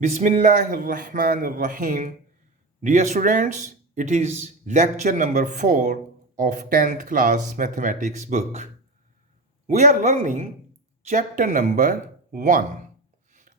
Bismillahirrahmanirrahim. Dear students, it is lecture number 4 of 10th class mathematics book. We are learning chapter number 1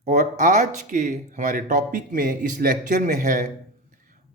और आज के हमारे topic में इस लेक्चर में है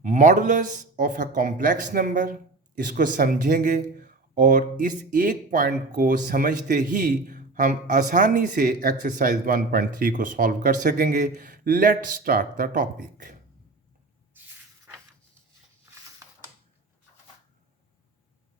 modulus of a complex number. इसको समझेंगे और इस एक पॉइंट को समझते ही हम आसानी से एक्सरसाइज 1.3 को सॉल्व कर सकेंगे। Let's start the topic.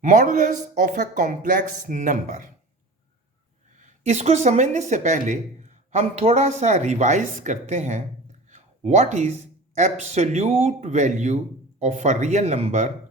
Modulus of a complex number. इसको समझने से पहले हम थोड़ा सा रिवाइज करते हैं। What is absolute value of a real number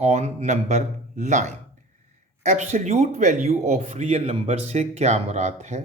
on number line. Absolute value of real number से क्या मुराद है,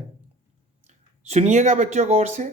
सुनिएगा बच्चों गौर से।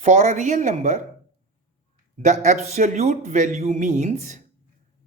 For a real number the absolute value means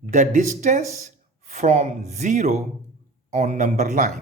the distance from zero on number line.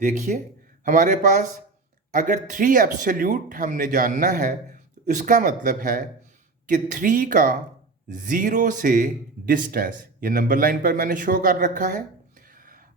देखिए हमारे पास अगर 3 absolute हमने जानना है तो इसका मतलब है कि 3 का जीरो से डिस्टेंस, ये नंबर लाइन पर मैंने शो कर रखा है।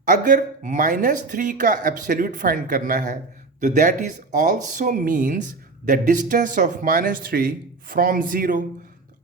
अगर -3 का एब्सोल्यूट फाइंड करना है तो that is also means the distance of -3 from zero.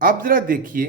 अब जरा देखिए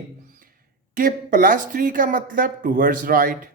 कि +3 का मतलब टूवर्ड्स राइट,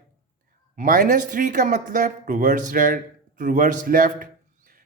-3 का मतलब टूवर्ड्स लेफ्ट,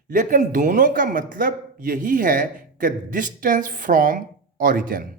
लेकिन दोनों का मतलब यही है कि डिस्टेंस फ्रॉम ओरिजिन।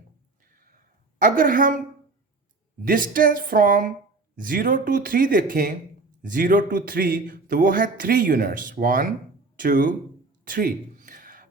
अगर हम डिस्टेंस फ्रॉम 0 to 3 देखें, 0 to 3 तो वो है 3 यूनिट्स, 1 2 3।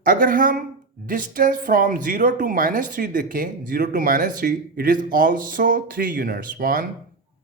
अगर हम डिस्टेंस फ्रॉम 0 to -3 देखें, 0 to -3 it is also 3 units, 1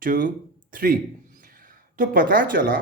2 3। तो पता चला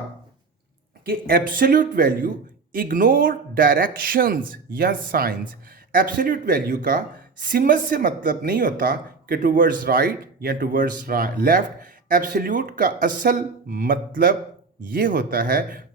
कि एब्सोल्यूट वैल्यू इग्नोर डायरेक्शंस या साइंस। एब्सोल्यूट वैल्यू का सिमत से मतलब नहीं होता कि टूवर्ड्स राइट या टूवर्ड्स लेफ्ट। एब्सोल्यूट का असल मतलब ये होता है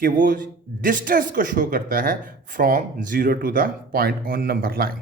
कि वो डिस्टेंस को शो करता है from zero to the point on number line.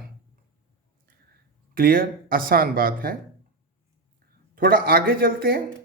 Clear, आसान बात है। थोड़ा आगे चलते हैं।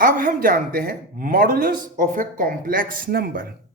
अब हम जानते हैं modulus of a complex number.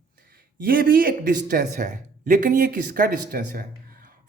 ये भी एक डिस्टेंस है, लेकिन ये किसका डिस्टेंस है?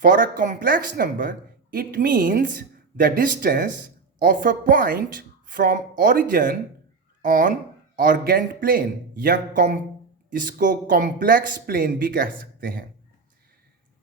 For a complex number it means the distance of a point from origin on Argand plane, या इसको कॉम्प्लेक्स प्लेन भी कह सकते हैं।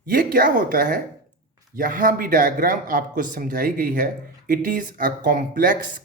ये क्या होता है, यहां भी डायग्राम आपको समझाई गई है। It is a complex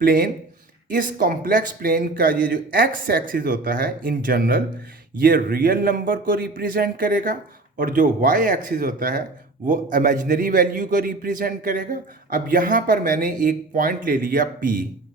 plane. इस कॉम्प्लेक्स प्लेन का ये जो एक्स एक्सिस होता है इन जनरल, ये रियल नंबर को रिप्रेजेंट करेगा, और जो वाई एक्सिस होता है वो इमेजिनरी वैल्यू को रिप्रेजेंट करेगा। अब यहाँ पर मैंने एक पॉइंट ले लिया P,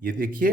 ये देखिए।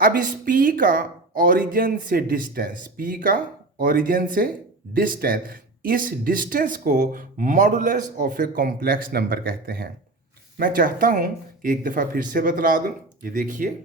अब इस P का ओरिजिन से डिस्टेंस, P का ओरिजिन से डिस्टेंस, इस डिस्टेंस को modulus of a complex number कहते हैं। मैं चाहता हूं कि एक दफ़ा फिर से बतला दूं। ये देखिए,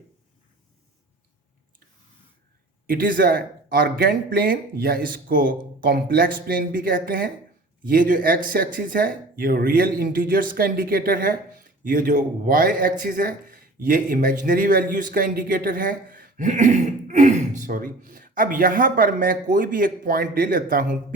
it is a Argand plane, या इसको कॉम्प्लेक्स प्लेन भी कहते हैं। ये जो एक्स एक्सिस है ये रियल इंटीजर्स का इंडिकेटर है, ये जो वाई एक्सिस है ये इमेजिनरी वैल्यूज़ का इंडिकेटर है। सॉरी। अब यहाँ पर मैं कोई भी एक पॉइंट ले लेता हूँ P,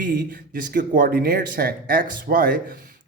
जिसके कोऑर्डिनेट्स हैं एक्स वाई।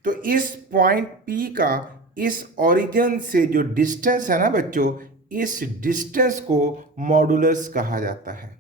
तो इस पॉइंट P का इस ओरिजिन से जो डिस्टेंस है ना बच्चों, इस डिस्टेंस को मॉडुलस कहा जाता है।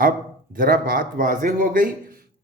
अब जरा बात वाजे हो गई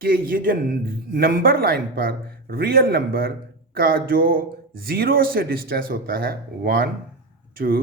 कि ये जो नंबर लाइन पर रियल नंबर का जो जीरो से डिस्टेंस होता है, 1 2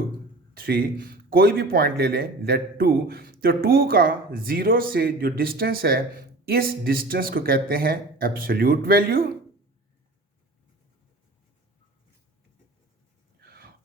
3, कोई भी पॉइंट ले लें, लेट 2, तो 2 का जीरो से जो डिस्टेंस है, इस डिस्टेंस को कहते हैं एब्सोल्यूट वैल्यू।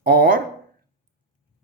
और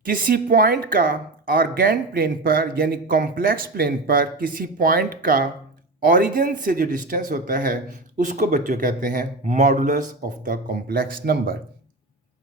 किसी पॉइंट का आर्गेंट प्लेन पर यानी कॉम्प्लेक्स प्लेन पर किसी पॉइंट का ओरिजिन से जो डिस्टेंस होता है उसको बच्चों कहते हैं modulus of the complex number.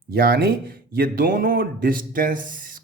यानी ये दोनों डिस्टेंसेस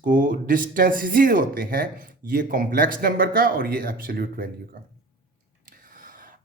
होते हैं ये कॉम्प्लेक्स नंबर का और ये एब्सोल्यूट वैल्यू का।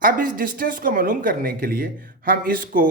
अब इस डिस्टेंस को मालूम करने के लिए हम इसको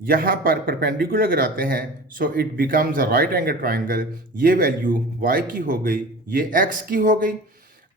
यहाँ पर परपेंडिकुलर कराते हैं, so it becomes a right angle triangle. ये वैल्यू y की हो गई, ये x की हो गई।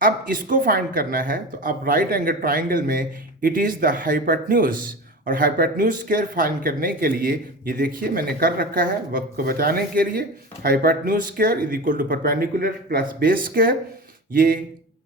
अब इसको फाइंड करना है, तो अब राइट एंगल ट्राइंगल में इट इज़ द हाइपोटेन्यूज, और हाइपोटेन्यूज स्क्वायर फाइंड करने के लिए ये देखिए मैंने कर रखा है वक्त को बचाने के लिए, hypotenuse square is equal to perpendicular plus base square, ये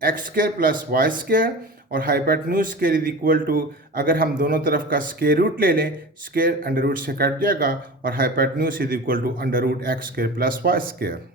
x square plus y square, और hypotenuse square is equal to, अगर हम दोनों तरफ का स्क्वायर रूट ले लें, स्क्वायर अंडर रूट से कट जाएगा, और hypotenuse is equal to under root x square plus y square.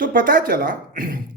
तो पता चला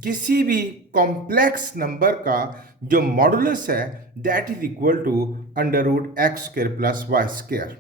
किसी भी कॉम्प्लेक्स नंबर का जो मॉडुलस है that is equal to under root x square plus y square.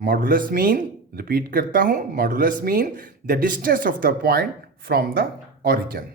Modulus mean, repeat करता हूं, modulus mean the distance of the point from the origin.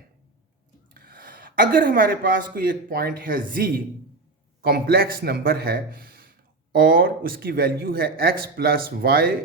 अगर हमारे पास कोई एक पॉइंट है z, कॉम्प्लेक्स नंबर है, और उसकी वैल्यू है x प्लस वाई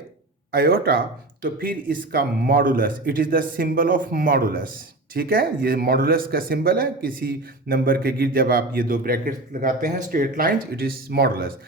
आयोटा, तो फिर इसका modulus, it is the symbol of modulus. ठीक है, ये मॉडुलस का सिंबल है किसी नंबर के गिर जब आप ये दो ब्रैकेट लगाते हैं straight lines, it is modulus.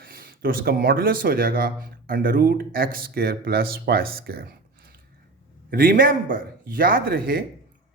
तो उसका मॉडुलस हो जाएगा under root x square plus y square. Remember, याद रहे,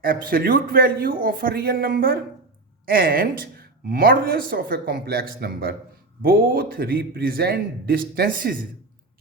absolute value of a real number and modulus of a complex number both represent distances,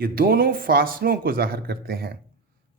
ये दोनों फासलों को जाहिर करते हैं।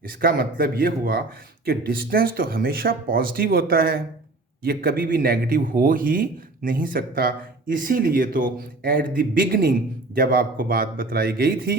इसका मतलब ये हुआ कि डिस्टेंस तो हमेशा पॉजिटिव होता है, ये कभी भी नेगेटिव हो ही नहीं सकता। इसीलिए तो एट द बिगनिंग जब आपको बात बतलाई गई थी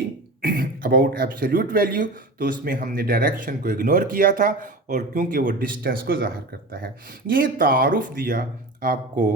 अबाउट एब्सोल्यूट वैल्यू, तो उसमें हमने डायरेक्शन को इग्नोर किया था, और क्योंकि वो डिस्टेंस को जाहिर करता है। ये तारुफ दिया आपको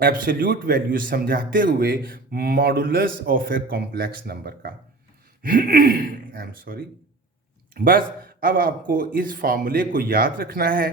एब्सोल्यूट वैल्यू समझाते हुए modulus of a complex number का। I am sorry. बस अब आपको इस फार्मूले को याद रखना है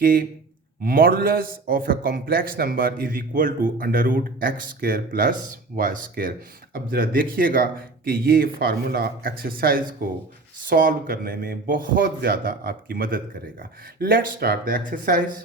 कि modulus of a complex number is equal to under root x square plus y square. अब ज़रा देखिएगा कि ये फार्मूला एक्सरसाइज को सॉल्व करने में बहुत ज़्यादा आपकी मदद करेगा। Let's start the exercise.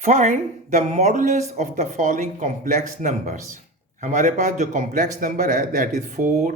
Find the modulus of the following complex numbers. हमारे पास जो कॉम्प्लेक्स नंबर है दैट इज 4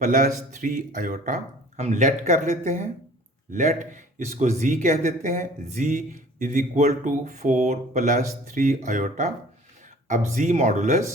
प्लस 3 आयोटा। हम लेट कर लेते हैं, लेट इसको z कह देते हैं, z is equal to 4 plus 3 iota. अब z modulus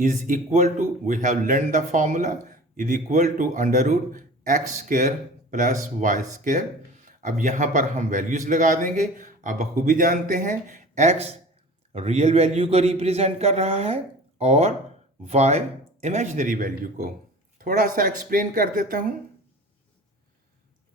is equal to, we have learn the formula, is equal to under root x square plus y square. अब यहाँ पर हम वैल्यूज लगा देंगे। आप बखूबी जानते हैं x रियल वैल्यू को रिप्रेजेंट कर रहा है और y इमेजिनरी वैल्यू को। थोड़ा सा एक्सप्लेन कर देता हूँ।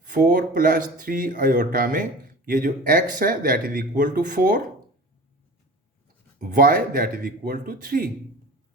4 प्लस 3 आयोटा में ये जो x है that is equal to 4, y that is equal to 3।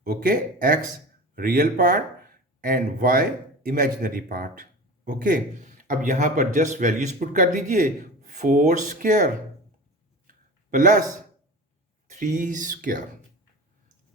Okay, x real part and y imaginary part. Okay, अब यहाँ पर जस्ट वैल्यूज पुट कर दीजिए, 4 square plus 3 square,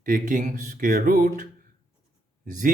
taking square root, z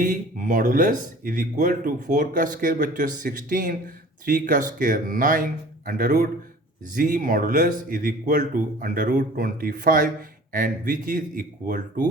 modulus is equal to 4 का square बच्चों 16, 3 का square 9, under root z modulus is equal to under root 25 and which is equal to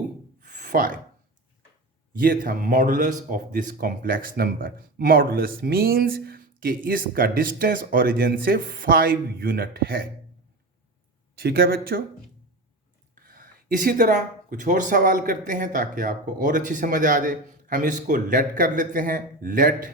5। ये था modulus of this complex number. Modulus means कि इसका distance origin से 5 unit है। ठीक है बच्चों, इसी तरह कुछ और सवाल करते हैं ताकि आपको और अच्छी समझ आ जाए। हम इसको लेट कर लेते हैं, let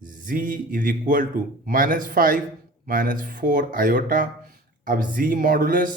z is equal to -5 -4 iota. अब z modulus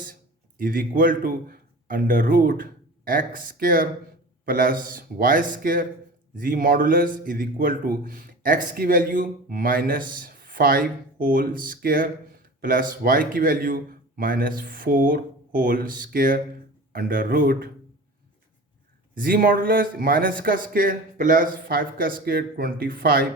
is equal to under root x square plus y square. z modulus is equal to x की value -5 whole square plus y की value -4 whole square under root z modulus minus का square plus 5 का square 25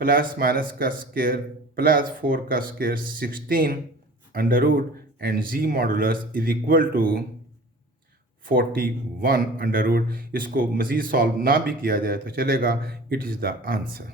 plus minus का square plus 4 का square 16 under root and z modulus is equal to 41 under root. इसको मज़ीद solve ना भी किया जाए तो चलेगा, इट इज़ द आंसर।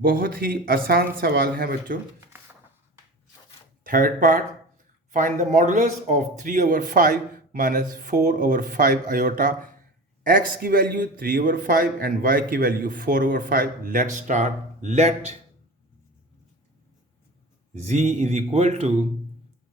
बहुत ही आसान सवाल है बच्चों। Third part, find the modulus of 3/5 minus 4/5 iota. x की वैल्यू 3/5 एंड y की value 4/5। Let start. Let z is equal to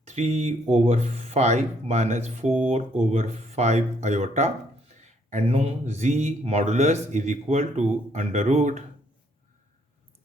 3/5 minus 4/5 iota, and now z modulus is equal to under root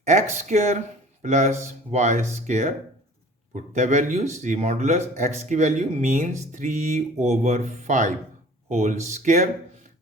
x square plus y square. Put the values. Z modulus x की value means 3/5 whole square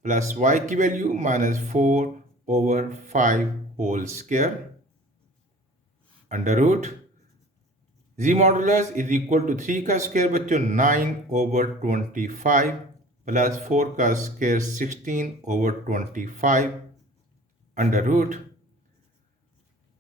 plus y की value minus 4/5 whole square under root z modulus is equal to 3 का square बच्चों 9/25 plus 4 का square 16/25 under root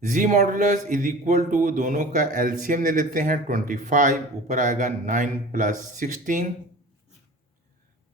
z modulus is equal to, दोनों का LCM ले लेते हैं 25, ऊपर आएगा 9 plus 16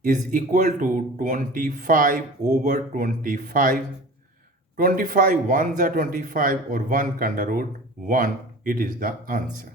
is equal to 25/25. 25 1s are 25 और 1 का under root 1. It is the answer.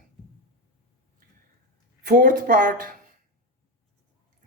Fourth part,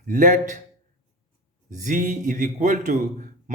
let z is equal to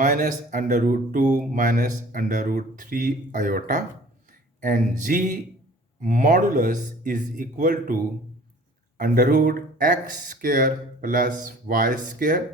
minus under root 2 minus under root 3 iota, and z modulus is equal to under root x square plus y square.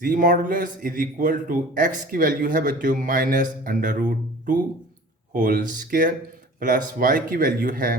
z modulus is equal to x की value है बच्चों minus under root 2 whole square plus y की value है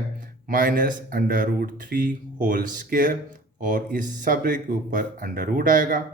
minus under root 3 whole square और इस सब के ऊपर अंडर रूट आएगा।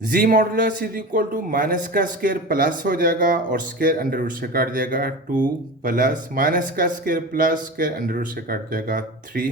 z modulus is equal to minus का स्क्वायर प्लस हो जाएगा और स्क्वायर अंडर रूट से काट जाएगा 2 प्लस माइनस का square plus square under root से काट जाएगा 3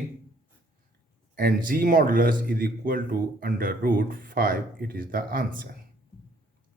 and z modulus is equal to under root 5. It is the answer.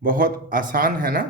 बहुत आसान है ना।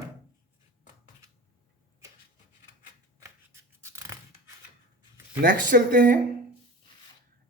नेक्स्ट चलते हैं।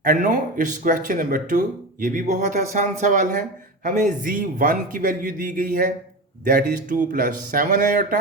And no it's question number 2। ये भी बहुत आसान सवाल है। हमें z1 की वैल्यू दी गई है that is 2 + 7 iota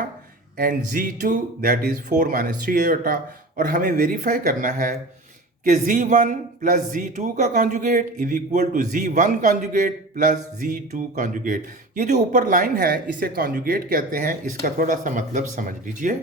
and z2 that is 4 - 3 iota, और हमें वेरीफाई करना है कि z1 + z2 का conjugate is equal to z1 conjugate plus z2 conjugate. ये जो ऊपर लाइन है इसे कॉन्जुगेट कहते हैं। इसका थोड़ा सा मतलब समझ लीजिए।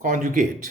कॉन्जुगेट,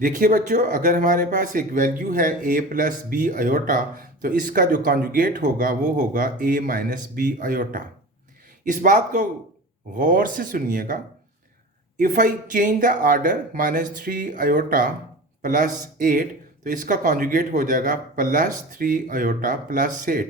देखिए बच्चों, अगर हमारे पास एक वैल्यू है a + b आयोटा तो इसका जो कॉन्जुगेट होगा वो होगा a - b आयोटा। इस बात को गौर से सुनिएगा। If I change the order -3 iota +8 तो इसका कॉन्जुगेट हो जाएगा +3 आयोटा +8।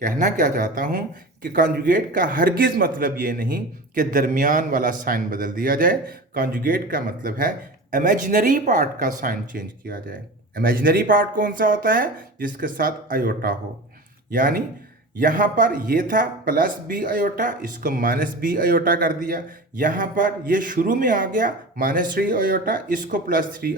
कहना क्या चाहता हूं कि कॉन्जुगेट का हरगिज मतलब ये नहीं कि दरमियान वाला साइन बदल दिया जाए। कॉन्जुगेट का मतलब है इमेजिनरी पार्ट का साइन चेंज किया जाए। इमेजिनरी पार्ट कौन सा होता है? जिसके साथ आयोटा हो। यानी यहां पर ये था +b आयोटा, इसको -b आयोटा कर दिया। यहां पर ये शुरू में आ गया -3 आयोटा, इसको +3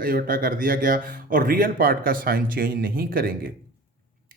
आयोटा कर दिया गया और रियल पार्ट का साइन चेंज नहीं करेंगे।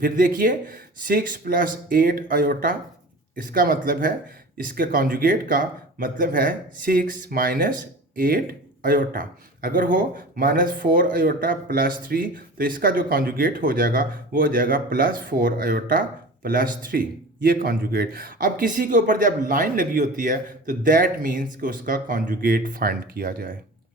फिर देखिए 6 + 8 आयोटा, इसका मतलब है, इसके कॉन्जुगेट का मतलब है 6 - 8 आयोटा। अगर हो -4 आयोटा +3 तो इसका जो कॉन्जुगेट हो जाएगा वो हो जाएगा +4 आयोटा +3। ये कॉन्जुगेट। अब किसी के ऊपर जब लाइन लगी होती है तो दैट मीन्स कि उसका कॉन्जुगेट फाइंड किया जाए।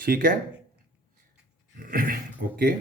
ठीक है, ओके,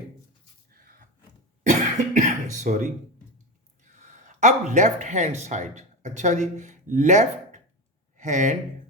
सॉरी। अब लेफ्ट हैंड साइड, अच्छा जी, लेफ्ट हैंड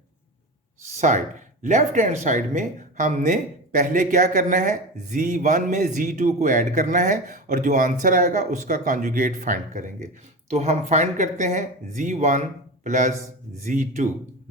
साइड में हमने पहले क्या करना है, z1 में z2 को ऐड करना है और जो आंसर आएगा उसका कॉन्जुगेट फाइंड करेंगे। तो हम फाइंड करते हैं z1 + z2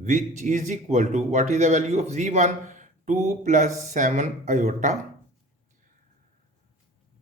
which is equal to, what is the value of z1? 2 + 7 iota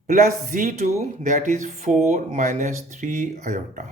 plus z2 that is 4 - 3 iota.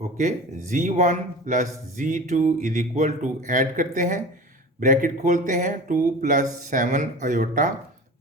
Okay, z1 + z2 is equal to, add करते हैं, ब्रैकेट खोलते हैं, 2 + 7 iota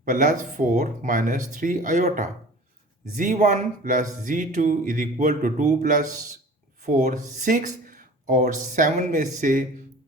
plus 4 - 3 iota. z1 + z2 is equal to 2 + 4 6 और 7 में से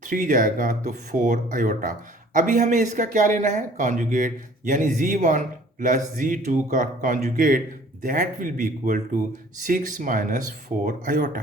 3 जाएगा तो 4 iota. अभी हमें इसका क्या लेना है, कॉन्जुगेट, यानी Z1 प्लस Z2 का conjugate, that will be equal to 6 minus 4 iota.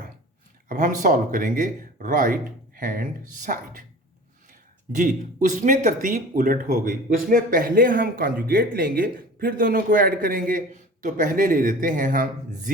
अब हम सॉल्व करेंगे राइट हैंड साइड। जी, उसमें तरतीब उलट हो गई। उसमें पहले हम कॉन्जुगेट लेंगे फिर दोनों को ऐड करेंगे। तो पहले ले लेते हैं हम z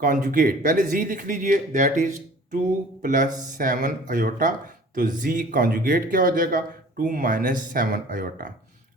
कॉन्जुगेट। पहले z लिख लीजिए, दैट इज 2 प्लस 7 आयोटा। तो z कॉन्जुगेट क्या हो जाएगा, 2 माइनस 7 आयोटा।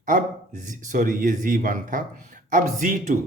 अब सॉरी ये z1 था। अब z2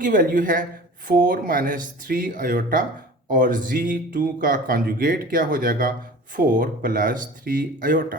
की वैल्यू है 4 माइनस 3 आयोटा और z2 का कॉन्जुगेट क्या हो जाएगा, 4 प्लस 3 आयोटा।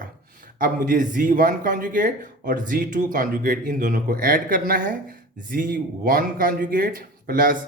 अब मुझे z1 कॉन्जुगेट और z2 कॉन्जुगेट इन दोनों को ऐड करना है। z1 conjugate plus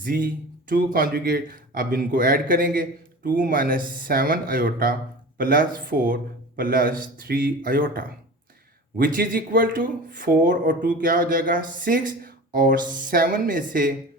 z2 conjugate, अब इनको ऐड करेंगे, 2 minus 7 iota plus 4 plus 3 iota, which is equal to 4 और 2 क्या हो जाएगा, 6 और 7 में से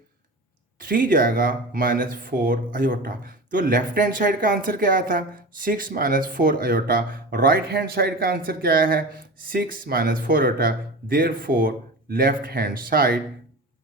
3 जाएगा माइनस 4 आयोटा। तो लेफ्ट हैंड साइड का आंसर क्या आया था, 6 minus 4 iota. Right hand side का आंसर क्या आया है, 6 minus 4 iota. Therefore left hand side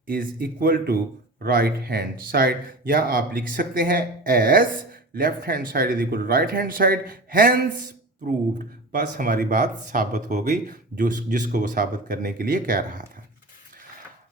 is equal to right hand side, या आप लिख सकते हैं as left hand side is equal to right hand side, hence proved. बस हमारी बात साबित हो गई जो जिसको वो साबित करने के लिए कह रहा था।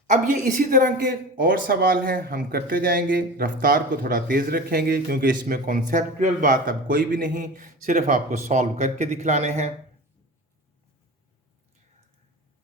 अब ये इसी तरह के और सवाल हैं, हम करते जाएंगे। रफ्तार को थोड़ा तेज़ रखेंगे क्योंकि इसमें कॉन्सेप्चुअल बात अब कोई भी नहीं, सिर्फ आपको सॉल्व करके दिखलाने हैं।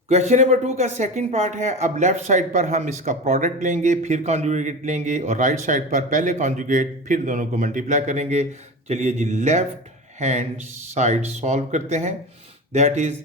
क्वेश्चन नंबर 2 का सेकंड पार्ट है। अब लेफ्ट साइड पर हम इसका प्रोडक्ट लेंगे, फिर कॉन्जुगेट लेंगे, और राइट साइड पर पहले कॉन्जुगेट फिर दोनों को मल्टीप्लाई करेंगे। चलिए जी, लेफ्ट हैंड साइड सॉल्व करते हैं। That is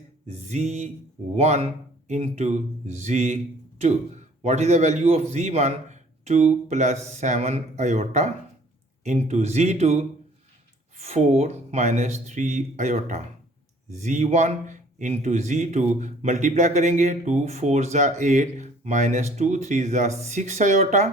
z1 into z2। What is the value of z1? 2 plus 7 iota into z2 4 minus 3 iota। z1 into z2 multiply करेंगे, 2 4 ज़ा 8 माइनस 2 3 ज़ा 6 आयोटा,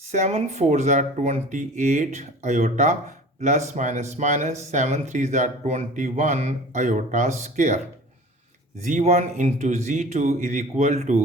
7 4 ज़ा 28 आयोटा, प्लस माइनस माइनस 7 3 ज़ा 21 iota square. z1 into z2 is equal to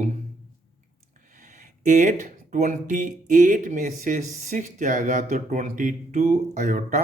8, 28 में से 6 जाएगा तो 22 iota,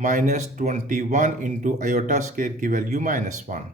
minus 21 into iota square की value -1।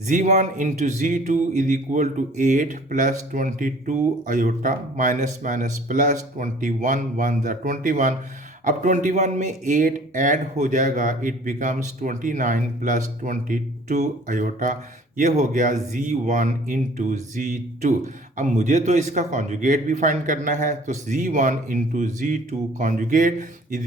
z1 into z2 is equal to 8 plus 22 iota, minus minus plus 21 1 ज़ा 21। अब 21 में 8 ऐड हो जाएगा, इट बिकम्स 29 प्लस 22 आयोटा। ये हो गया z1 इंटू z2। अब मुझे तो इसका कॉन्जुगेट भी फाइंड करना है, तो z1 into z2 conjugate is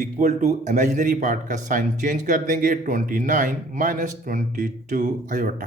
equal to imaginary part का साइन चेंज कर देंगे, 29 माइनस 22 आयोटा।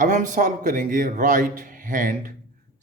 अब हम सॉल्व करेंगे राइट हैंड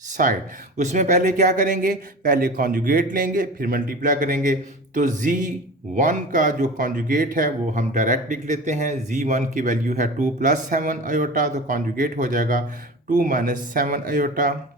साइड। उसमें पहले क्या करेंगे, पहले कॉन्जुगेट लेंगे फिर मल्टीप्लाई करेंगे। तो z1 का जो कॉन्जुगेट है वो हम डायरेक्ट लिख लेते हैं। z1 की वैल्यू है 2 प्लस 7 आयोटा, तो कॉन्जुगेट हो जाएगा 2 minus 7 iota.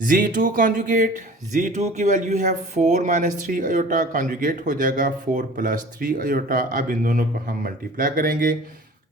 z2 conjugate, z2 की वैल्यू है 4 माइनस 3 आयोटा, कॉन्जुगेट हो जाएगा 4 प्लस 3 आयोटा। अब इन दोनों को हम मल्टीप्लाई करेंगे।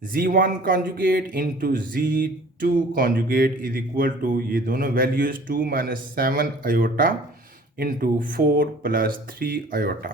z1 conjugate into z2 conjugate is equal to, ये दोनों values 2 minus 7 iota into 4 plus 3 iota.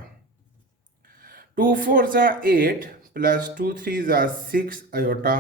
2 4 ज़ा 8 प्लस 2 3 ज़ा 6 आयोटा,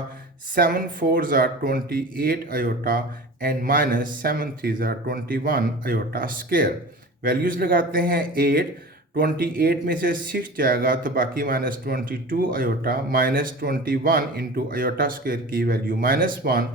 7 4 ज़ा 28 आयोटा एंड माइनस 7 3 ज़ा 21 आयोटा स्क्वायर। वैल्यूज लगाते हैं 8, 28 में से 6 जाएगा तो बाकी minus 22 iota, minus 21 into iota square की वैल्यू -1।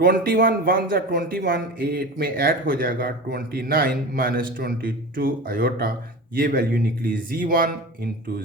21 1 ज़ा 21, 8 में ऐड हो जाएगा 29 माइनस 22 आयोटा। ये वैल्यू निकली z1 into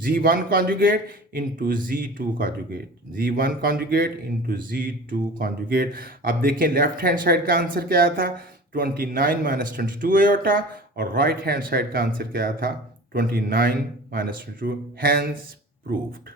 z1 conjugate into z2 conjugate, z1 conjugate into z2 conjugate. अब देखें लेफ्ट हैंड साइड का आंसर क्या आया था, 29 माइनस 22 आयोटा, और राइट हैंड साइड का आंसर क्या आया था, 29 माइनस 22, हैंस प्रूव्ड।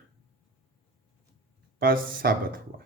बस साबित हुआ।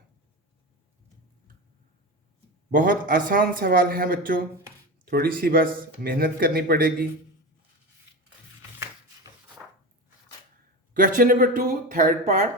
बहुत आसान सवाल है बच्चों, थोड़ी सी बस मेहनत करनी पड़ेगी। Question number 2, third part.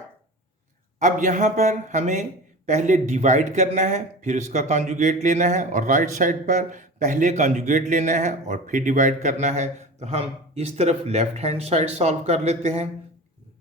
अब यहाँ पर हमें पहले डिवाइड करना है, फिर उसका कॉन्जुगेट लेना है, और राइट साइड पर पहले कॉन्जुगेट लेना है और फिर डिवाइड करना है। तो हम इस तरफ लेफ्ट हैंड साइड सॉल्व कर लेते हैं,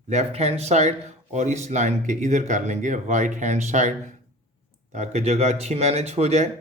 लेफ्ट हैंड साइड, और इस लाइन के इधर कर लेंगे राइट हैंड साइड, ताकि जगह अच्छी मैनेज हो जाए।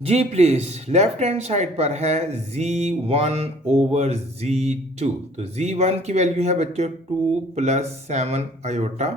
जी प्लीज, लेफ्ट हैंड साइड पर है z1 ओवर z2। तो z1 की वैल्यू है बच्चों 2 + 7 आयोटा,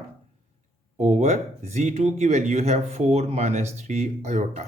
ओवर z2 की वैल्यू है 4 - 3 आयोटा।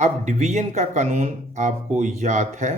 अब डिवीजन का कानून आपको याद है,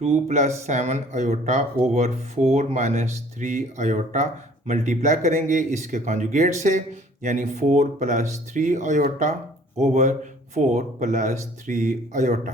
2 + 7 आयोटा ओवर 4 - 3 आयोटा, मल्टीप्लाई करेंगे इसके कॉन्जुगेट से, यानी 4 + 3 iota over 4 + 3 iota.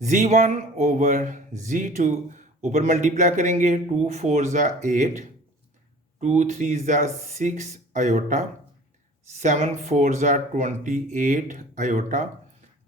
z1 over z2 ऊपर मल्टीप्लाई करेंगे, 2 4 = 8, 2 3 = 6 iota, 7 4 = 28 iota,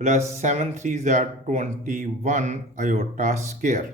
plus 7 3 = 21 iota square,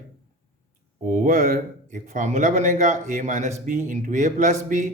over एक फार्मूला बनेगा a - b into a + b,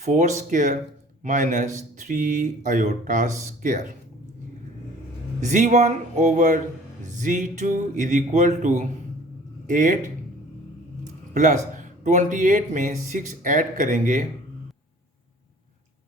4 square minus 3 iota square. z1 over z2 is equal to 8 plus 28 में 6 add करेंगे,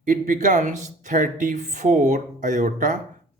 it becomes 34 iota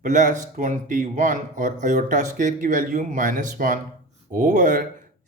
plus 21, और iota square की value -1 over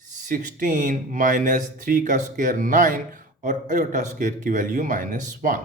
16 minus 3 का square 9, और iota square की value -1।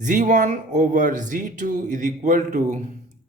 z1 over z2 is equal to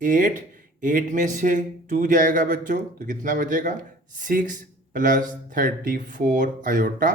8, 8 में से 2 जाएगा बच्चों, तो कितना बचेगा 6 + 34 आयोटा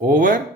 ओवर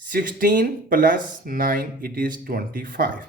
16 + 9 इट इज 25।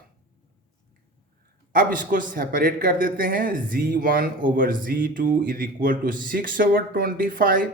अब इसको सेपरेट कर देते हैं, z1 over z2 is equal to 6 over 25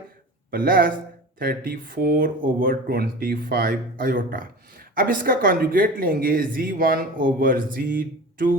plus 34 over 25 iota. अब इसका कॉन्जुगेट लेंगे, z1 over z2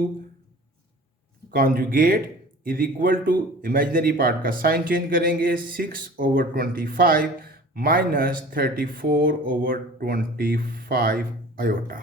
conjugate is equal to, imaginary part का साइन चेंज करेंगे, 6 ओवर 25 माइनस 34 ओवर 25 आयोटा।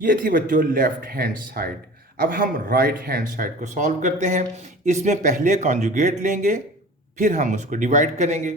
ये थी बच्चों लेफ्ट हैंड साइड। अब हम राइट हैंड साइड को सॉल्व करते हैं। इसमें पहले कॉन्जुगेट लेंगे, फिर हम उसको डिवाइड करेंगे।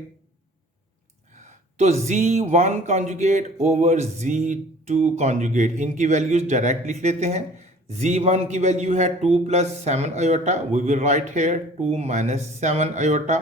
तो z1 conjugate over z2 conjugate, इनकी वैल्यूज डायरेक्ट लिख लेते हैं। z1 की वैल्यू है 2 + 7 iota, we will write here 2 - 7 iota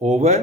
over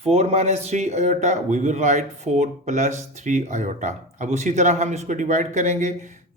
4 - 3 iota, we will write 4 + 3 iota. अब उसी तरह हम इसको डिवाइड करेंगे,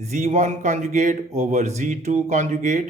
z1 conjugate over z2 conjugate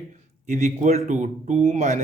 is equal to 2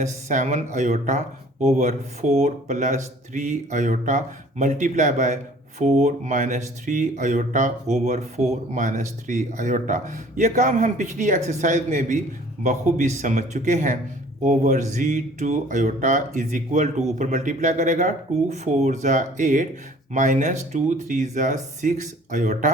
- 7 iota over 4 + 3 iota multiply by 4 - 3 iota over 4 - 3 iota. ये काम हम पिछली एक्सरसाइज में भी बखूबी समझ चुके हैं। Over z2 iota is equal to, ऊपर मल्टीप्लाई करेगा 2 4 = 8 minus 2 3 = 6 iota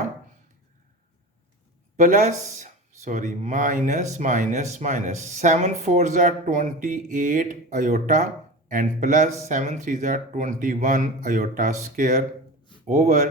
plus minus 7 4 = 28 iota and plus 7 3 = 21 iota square over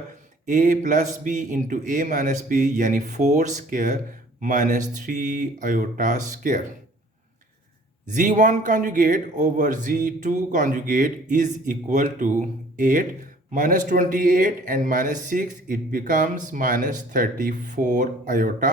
a + b into a - b, यानी 4 square minus 3 iota square. z1 conjugate over z2 conjugate is equal to 8 minus 28 and -6, it becomes -34 iota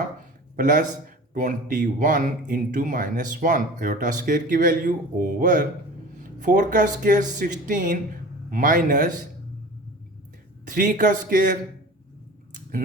plus 21 into -1 iota square की value over 4 का square 16 minus 3 का square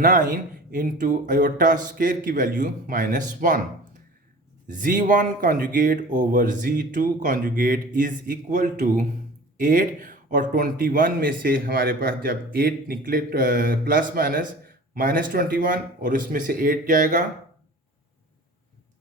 9 into iota square की value -1। z1 conjugate over z2 conjugate is equal to 8, और 21 में से हमारे पास जब 8 निकले प्लस माइनस -21, और उसमें से 8 जाएगा,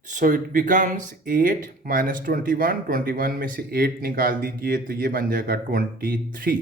सो इट बिकम्स 8 - 21, 21 में से 8 निकाल दीजिए तो ये बन जाएगा 23।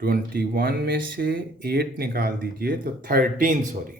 21 में से 8 निकाल दीजिए तो 13, sorry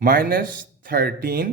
-13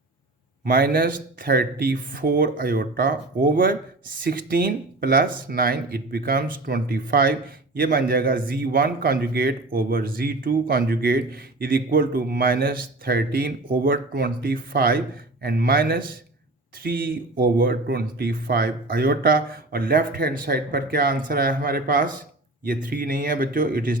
-34 iota over 16 plus 9 it becomes 25. ये बन जाएगा Z1 conjugate over Z2 conjugate is equal to -13 over 25 and -3 over 25 iota. और लेफ्ट हैंड साइड पर क्या आंसर आया हमारे पास? ये 3 नहीं है बच्चों, it is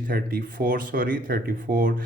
34, sorry 34.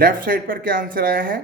Left side पर क्या आंसर आया है?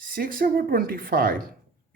6 over 25.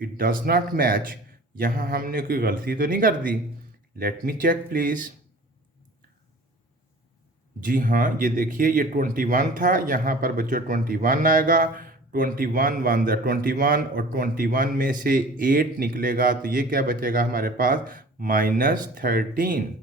It does not match. यहाँ हमने कोई गलती तो नहीं कर दी? Let me check please. जी हाँ, ये देखिए ये 21 था, यहाँ पर बच्चों 21 आएगा. 21 1 द 21 और 21 में से 8 निकलेगा तो ये क्या बचेगा हमारे पास? -13.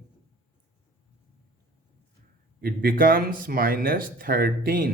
It becomes -13.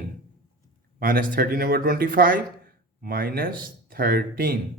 -13 over 25 -13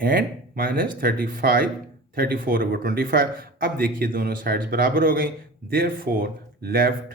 and -34 over 25. अब देखिए दोनों साइड्स बराबर हो गई. Therefore left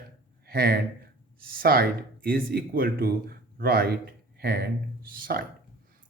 hand side is equal to right hand side.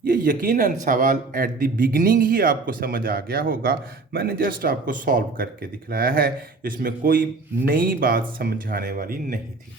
ये यकीनन सवाल एट द बिगिनिंग ही आपको समझ आ गया होगा. मैंने जस्ट आपको सॉल्व करके दिखलाया है, इसमें कोई नई बात समझाने वाली नहीं थी.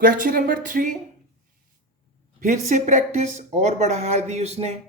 क्वेश्चन नंबर 3, फिर से प्रैक्टिस और बढ़ा दी उसने.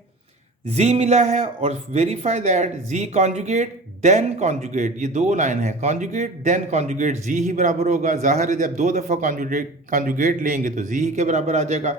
z मिला है और verify that z conjugate then conjugate, ये दो लाइन है. कॉन्जुगेट देन कॉन्जुगेट z ही बराबर होगा. जाहिर है जब दो दफ़ा कॉन्जुगेट लेंगे तो z ही के बराबर आ जाएगा.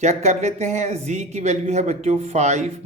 चेक कर लेते हैं. z की वैल्यू है बच्चों 5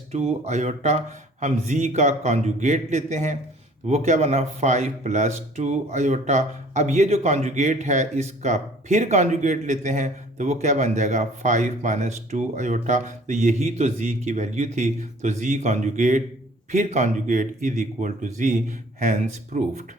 - 2 आयोटा. हम z का कॉन्जुगेट लेते हैं, वो क्या बना? 5 + 2 आयोटा. अब ये जो कॉन्जुगेट है इसका फिर कॉन्जुगेट लेते हैं तो वो क्या बन जाएगा? 5 - 2 आयोटा. तो यही तो z की वैल्यू थी. तो z कॉन्जुगेट फिर conjugate is equal to z, hence proved.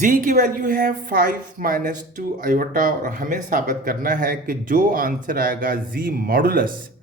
z की वैल्यू है 5 - 2 आयोटा और हमें साबित करना है कि जो आंसर आएगा z मॉडुलस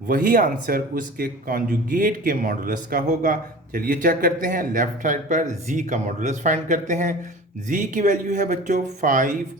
वही आंसर उसके कॉन्जुगेट के मॉडुलस का होगा. चलिए चेक करते हैं. लेफ्ट साइड पर z का मॉडुलस फाइंड करते हैं. z की वैल्यू है बच्चों 5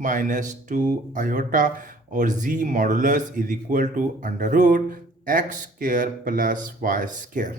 - 2 आयोटा और z modulus is equal to √x² + y².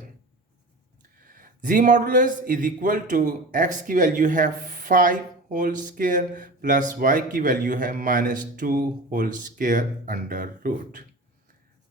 z modulus is equal to x की वैल्यू है 5 होल स्क्वायर प्लस y की वैल्यू है -2 whole square √.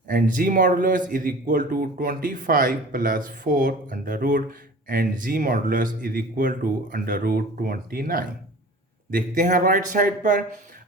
and z modulus is equal to 25 plus 4 √, and z modulus is equal to √29. देखते हैं right side पर.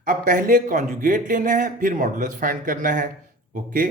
अब पहले conjugate लेना है फिर मॉडुलस फाइंड करना है. ओके,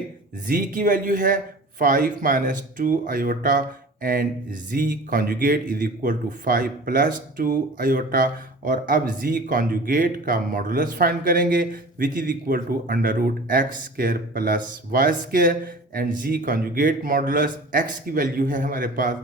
z की वैल्यू है 5 - 2 iota and z conjugate is equal to 5 + 2 iota. और अब z कॉन्जुगेट का मॉडुलस फाइंड करेंगे which is equal to √x² + y². And z conjugate modulus x की वैल्यू है हमारे पास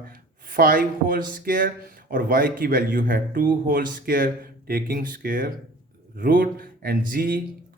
5 होल स्क्वायर और y की वैल्यू है 2 whole square taking square root. And z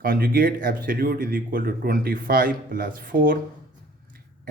conjugate absolute is equal to 25 plus 4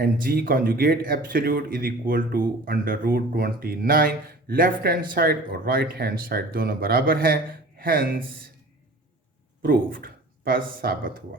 and g conjugate absolute is equal to √29. Left hand side और right hand side दोनों बराबर हैं, hence proved, बस साबित हुआ.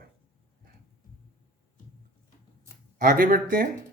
आगे बढ़ते हैं.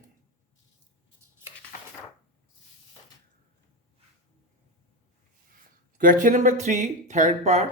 Question number 3, third part.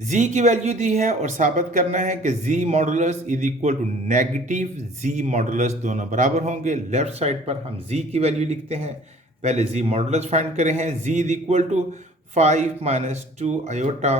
z की वैल्यू दी है और साबित करना है कि z modulus is equal to negative z modulus दोनों बराबर होंगे. लेफ्ट साइड पर हम z की वैल्यू लिखते हैं. पहले z मॉडुलस फाइंड करें हैं. z is equal to 5 - 2 iota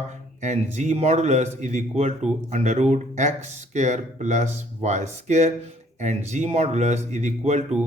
and z modulus is equal to √x² + y² and z modulus is equal to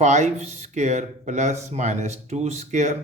5² ± 2².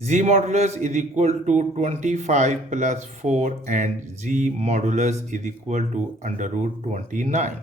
z modulus is equal to 25 plus 4 and z modulus is equal to √29.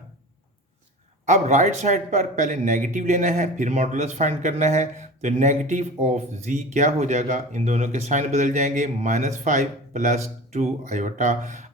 अब right side पर पहले negative लेना है फिर modulus find करना है. तो negative of z क्या हो जाएगा? इन दोनों के साइन बदल जाएंगे. -5 + 2 आयोटा.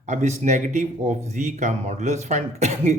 अब इस नेगेटिव ऑफ z का मॉडुलस फाइंड करेंगे.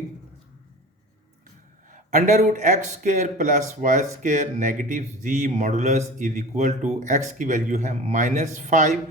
Under root x square plus y square negative z modulus is equal to x की वैल्यू है -5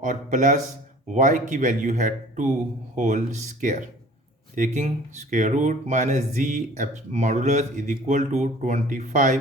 और प्लस वाई की वैल्यू है 2 whole square. Taking square root minus z modulus is equal to 25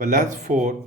plus 4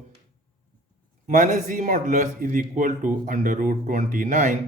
minus z modulus is equal to under root 29।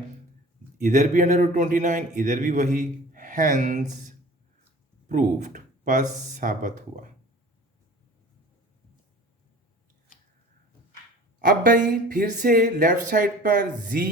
इधर भी under root 29, इधर भी वही, हैंस प्रूव्ड, पास साबित हुआ। अब भाई फिर से लेफ्ट साइड पर z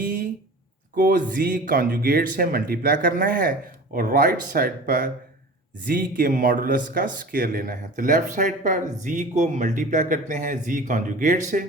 को z कॉन्जुगेट से मल्टीप्लाई करना है और राइट साइड पर z के मॉडुलस का स्क्वायर लेना है। तो लेफ्ट साइड पर z को मल्टीप्लाई करते हैं z कॉन्जुगेट से।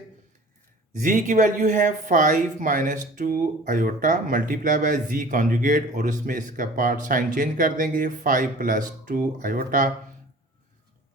z की वैल्यू है 5 - 2 iota multiply bye z conjugate और उसमें इसका पार्ट साइन चेंज कर देंगे, 5 + 2 iota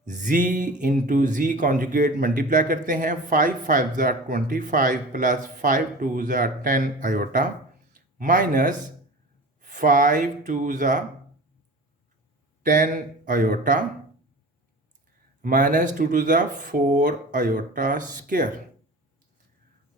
z into z conjugate multiply करते हैं, 5 × 5 = 25 plus 5 × 2 = 10 iota minus 5 × 2 = 10 iota minus 2 × 2 = 4 iota square.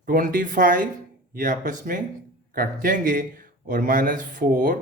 25 ये आपस में कट जाएंगे और -4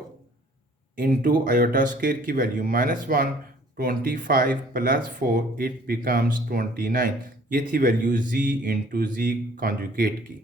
इंटू आयोटा स्क्वायर की वैल्यू -1, 25 + 4 इट बिकम्स 29। ये थी value z into z conjugate की।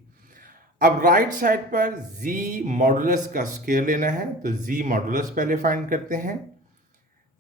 अब राइट साइड पर z मॉडुलस का स्क्वायर लेना है, तो z मॉडुलस पहले फाइंड करते हैं।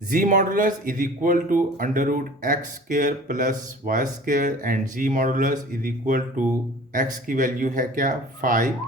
z modulus is equal to under root x square plus y square and z modulus is equal to x की वैल्यू है क्या 5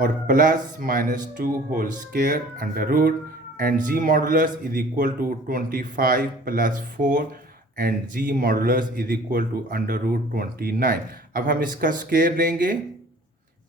और plus -2 whole square under root and z modulus is equal to 25 + 4 and z modulus is equal to under root 29। अब हम इसका square लेंगे,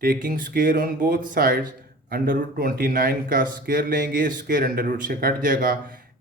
taking square on both sides, under root 29 का square लेंगे, स्क्वायर अंडर रूट से cut जाएगा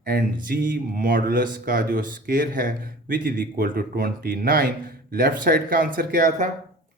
and z modulus का जो स्क्वायर है which is equal to 29। Left side का आंसर क्या था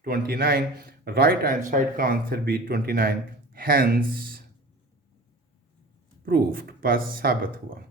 29, राइट हैंड साइड का आंसर भी 29, हैंस प्रूव्ड, पास साबित हुआ।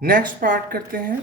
नेक्स्ट पार्ट करते हैं।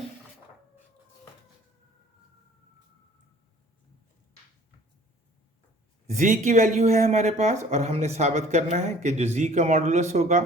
z की वैल्यू है हमारे पास और हमने साबित करना है कि जो z का मॉडुलस होगा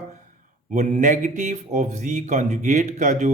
वो नेगेटिव ऑफ z कॉन्जुगेट का जो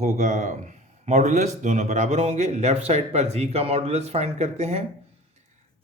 होगा मॉडुलस, दोनों बराबर होंगे। लेफ्ट साइड पर z का मॉडुलस फाइंड करते हैं।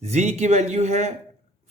z की वैल्यू है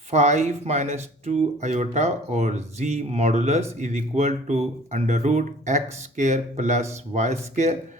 5 - 2 आयोटा और z modulus is equal to under root x square plus y square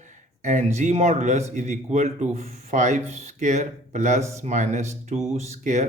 and z modulus is equal to 5 square plus -2 square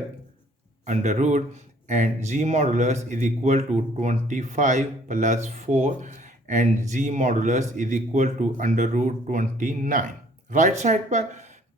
under root and z modulus is equal to 25 + 4 and z modulus is equal to under root 29। Right side पर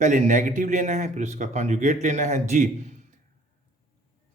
पहले negative लेना है फिर उसका conjugate लेना है g।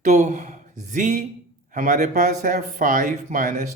तो z हमारे पास है 5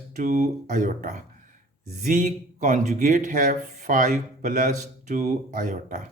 - 2 आयोटा, z कॉन्जुगेट है 5 + 2 आयोटा।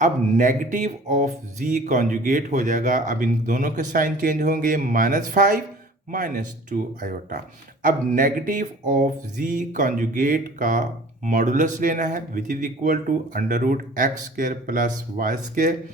अब नेगेटिव ऑफ z कॉन्जुगेट हो जाएगा, अब इन दोनों के साइन चेंज होंगे, -5 - 2 आयोटा। अब नेगेटिव ऑफ z कॉन्जुगेट का मॉडुलस लेना है which is equal to under root x square plus y square.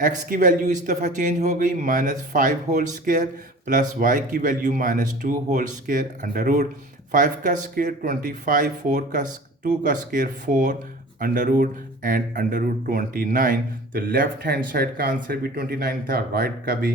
x की वैल्यू इस दफ़ा चेंज हो गई, -5 होल स्क्वायर प्लस y की value -2 whole square under root 5 का स्क्वायर 25, 4 का 2 का square 4 under root and under root 29। तो लेफ्ट हैंड साइड का आंसर भी 29 था, राइट का भी,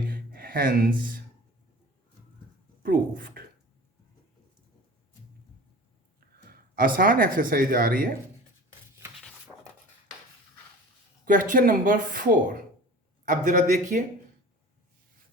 हैंस प्रूव्ड। आसान एक्सरसाइज आ रही है। Question number 4। अब जरा देखिए,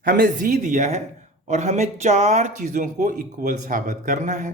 हमें z दिया है और हमें 4 चीजों को इक्वल साबित करना है।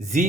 z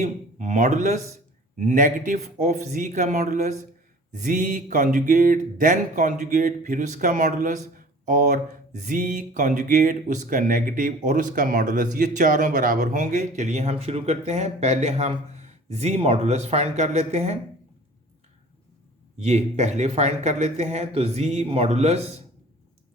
modulus, negative of z का modulus, z conjugate then conjugate फिर उसका मॉडुलस और z कॉन्जुगेट उसका नेगेटिव और उसका मॉडुलस, ये चारों बराबर होंगे। चलिए हम शुरू करते हैं। पहले हम z मॉडुलस फाइंड कर लेते हैं, ये पहले फाइंड कर लेते हैं। तो z modulus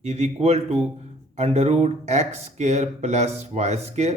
is equal to under root x square plus y square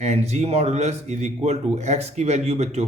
and z modulus is equal to x की वैल्यू बच्चों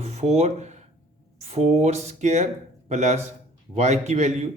4 स्क्वायर प्लस वाई की value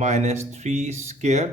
-3 square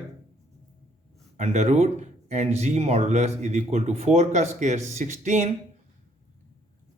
under root and z modulus is equal to 4 का square 16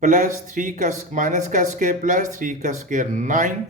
plus 3 का minus का square plus 3 का square 9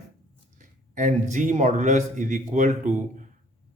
and z modulus is equal to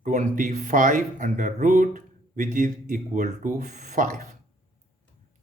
25 under root which is equal to 5।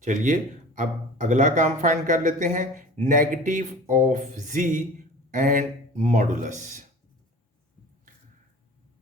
चलिए अब अगला काम find कर लेते हैं, negative of z and modulus.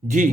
Z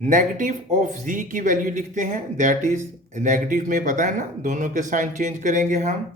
negative of z की वैल्यू लिखते हैं, दैट इज नेगेटिव में पता है ना, दोनों के साइन चेंज करेंगे हम,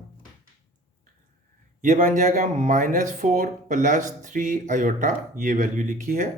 ये बन जाएगा -4 प्लस 3 आयोटा, ये वैल्यू लिखी है,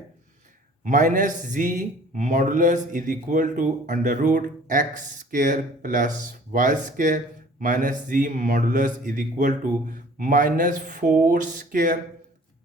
minus z modulus is equal to under root x square plus y square minus z modulus is equal to -4 square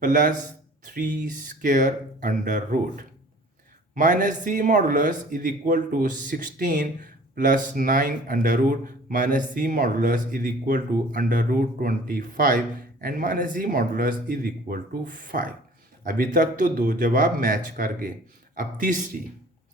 plus 3 square under root minus z modulus is equal to 16 plus 9 under root minus z modulus is equal to under root 25 and minus z modulus is equal to 5। अभी तक तो दो जवाब match कर गए। अब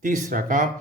तीसरा काम,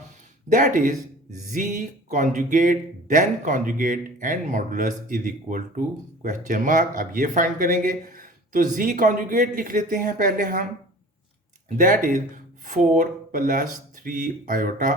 that is z conjugate then conjugate and modulus is equal to question mark. अब ये फाइंड करेंगे, तो जी कॉन्जुगेट लिख लेते हैं पहले हम, दैट इज 4 प्लस 3 आयोटा।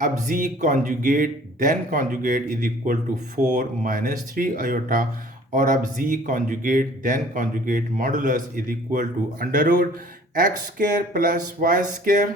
अब z conjugate then conjugate is equal to 4 minus 3 iota, और अब z conjugate then conjugate modulus is equal to under root x square plus y square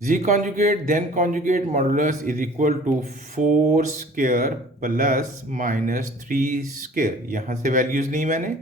z conjugate then conjugate modulus is equal to 4 square plus -3 square, यहां से values ली मैंने,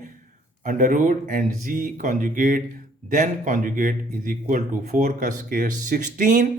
under root and z conjugate then conjugate is equal to 4 का square 16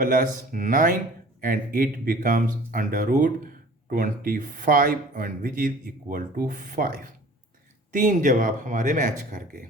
plus 9 and it becomes under root 25 and which is equal to 5। तीन जवाब हमारे match कर गए,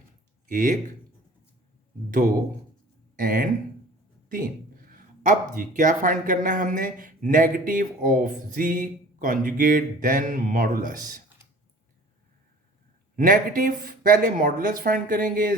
1, 2 एंड 3। अब जी क्या फाइंड करना है हमने, negative of z conjugate then modulus. Negative पहले मॉडुलस फाइंड करेंगे,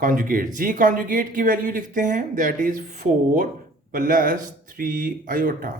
कॉन्जुगेट, जी कॉन्जुगेट की वैल्यू लिखते हैं, दैट इज 4 प्लस 3 आयोटा।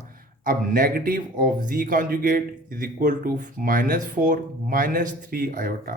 अब negative of z conjugate is equal to -4 minus 3 iota.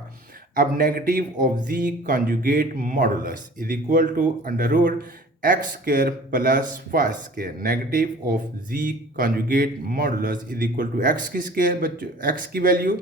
अब negative of z conjugate modulus is equal to under root x square plus y square. Negative of z conjugate modulus is equal to x की square, बच्चों x की value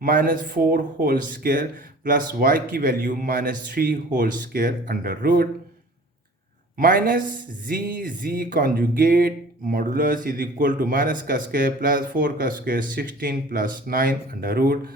-4 whole square plus y की value -3 whole square under root minus z conjugate modulus is equal to minus का square plus 4 का square 16 plus 9 under root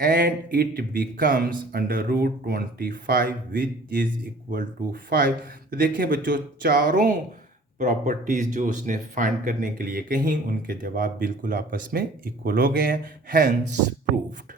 and it becomes under root 25 which is equal to 5। तो देखिए बच्चों, चारों properties जो उसने find करने के लिए कहीं, उनके जवाब बिल्कुल आपस में इक्वल हो गए हैं, hence proved.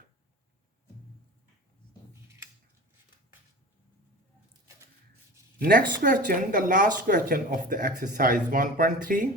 Next question, the last question of the exercise 1.3।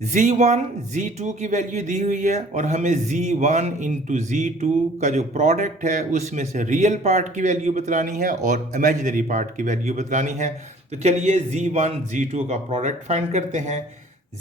z1 z2 की वैल्यू दी हुई है और हमें z1 इंटू z2 का जो प्रोडक्ट है उसमें से रियल पार्ट की वैल्यू बतलानी है और इमेजिनरी पार्ट की वैल्यू बतलानी है। तो चलिए z1 z2 का प्रोडक्ट फाइंड करते हैं।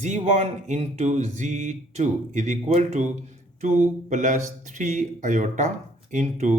z1 into z2 is equal to 2 plus 3 iota into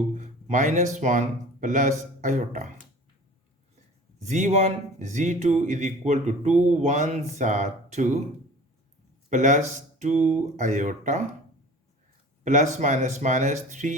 -1 plus iota. z1 z2 is equal to 2 1s are 2 plus 2 iota plus minus 3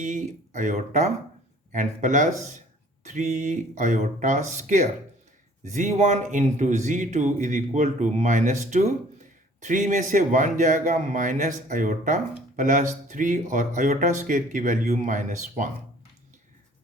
iota and plus 3 iota square। z1 into z2 is equal to -2, 3 में से 1 जाएगा minus iota plus 3 और iota square की value -1।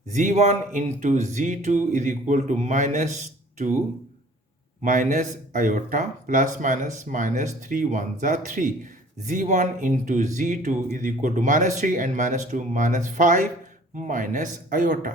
z1 into z2 is equal to -2 minus iota plus minus 3 1s are 3। z1 into z2 is equal to -3 and -2 -5 minus iota.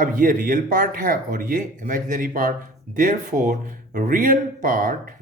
अब ये real part है और ये imaginary part, therefore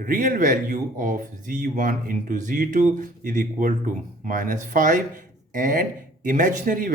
real value of z1 into z2 is equal to -5 and imaginary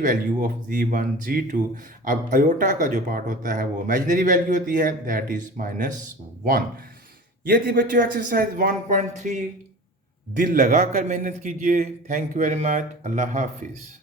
value of z1 z2, अब iota का जो part होता है वो इमेजिनरी वैल्यू होती है, दैट इज -1। ये थी बच्चों एक्सरसाइज 1.3। दिल लगाकर मेहनत कीजिए। Thank you very much. Allah हाफिज़।